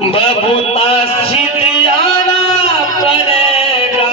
बबूता सिद्धियाना पड़ेगा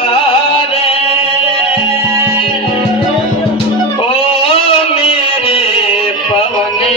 रे ओ मेरे पवने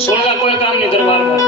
सोने का कोई काम नहीं दरबार में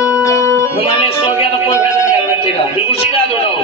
मैंने सो गया तो कोई फायदा नहीं बैठेगा बिल्कुल सीधा दौड़ाओ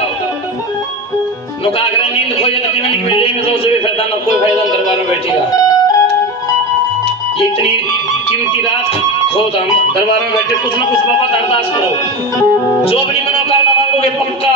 नुका अगर नींद खो जाए तो तीन मिनट में लेंगे तो उसे भी फायदा ना कोई फायदा दरबार में बैठेगा इतनी कीमती रात खो हम दरबार में बैठे कुछ ना कुछ बाबा अरदास करो जो अपनी मनोकामना मांगोगे पक्का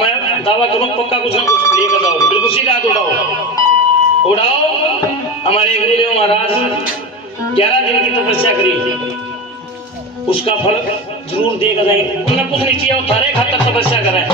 मैं दावा करूं पक्का कुछ ना कुछ लेकर जाओगे बिल्कुल सीधा दौड़ाओ उड़ाओ हमारे गुरुदेव महाराज 11 दिन की तपस्या करी उसका फल जरूर देगा जाएंगे उन्हें कुछ नहीं चाहिए थारे खातर तपस्या करें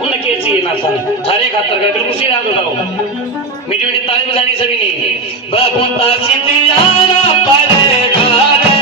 उन्हें क्या चाहिए ना था थारे खातर कर बिल्कुल सीधा उठाओ मीठी मीठी ताली बजानी सभी नहीं बबूता सिद्धियाना पड़ेगा रे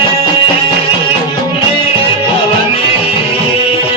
मेरे पवने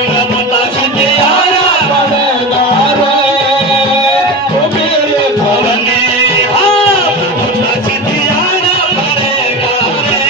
बबूता सिद्धियाना पड़ेगा रे ओ मेरे पवने हाँ बबूता सिद्धियाना पड़ेगा रे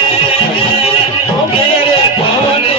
ओ मेरे पवने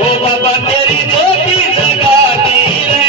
हो बाबा तेरी ज्योति जगा दी रे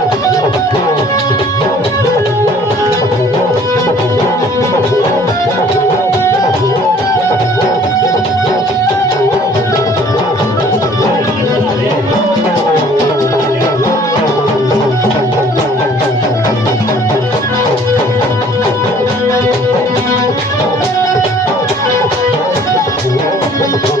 हाँ